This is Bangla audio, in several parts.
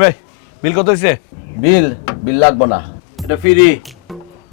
ভাই বিল কত হয়েছে? বিল বিল লাগবো না, এটা ফ্রি।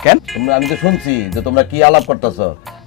কেন? তোমরা আমি তো শুনছি যে তোমরা কি আলাপ করতেছ,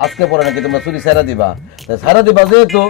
আজকে পরে নাকি তোমরা চুরি ছাড়া দিবা। ছাড়া দিবা যেহেতু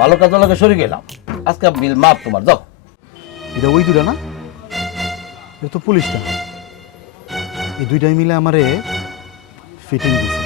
ভালো কাজের লোকে সরে গেলাম, আজকে বিল মাপ তোমার, যাও। এটা ওই দুটা না? এটা তো পুলিশটা। এই দুইটাই মিলে আমারে ফিটিং দিছে।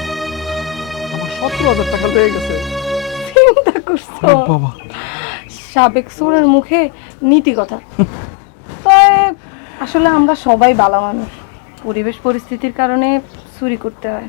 আমার 17,000 টাকা পেয়ে গেছে। চিন্তা করছো? বাবা, সাবেক চোরের মুখে নীতি কথা। তবে আসলে আমরা সবাই ভালো মানুষ, পরিবেশ পরিস্থিতির কারণে চুরি করতে হয়।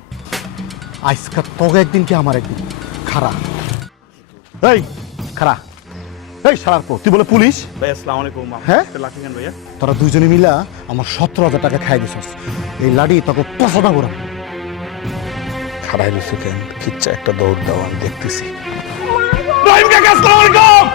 আজকা তোকে একদিন কি আমার একদিন খারা। এই খারা, এই সারার পর তুই বলে পুলিশ? ভাই আসসালামু আলাইকুম। হ্যাঁ? লাঠি কেন ভাইয়া? তোরা দুইজনে মিলা আমার 17,000 টাকা খাই দিছস। এই লাড়ি তোকে পছন্দ করা খারাই রয়েছে কেন? কিচ্ছা একটা দৌড় দাও, আমি দেখতেছি। রহিম কাকা আসসালামু আলাইকুম।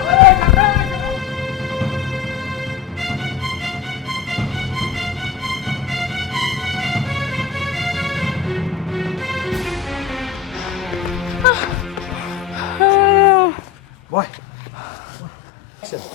বয়।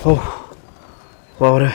ও বাবারে।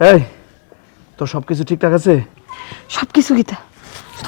এই তো সবকিছু ঠিকঠাক আছে? সবকিছু গীতা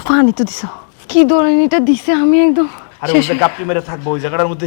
পানি তো দিছ, কি ধরনের এটা দিছে আমি একদম আরে শেষ। ওই গাপটি মেরে থাকবো ওই জায়গাটার মধ্যে,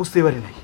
বুঝতেই পারি নাই।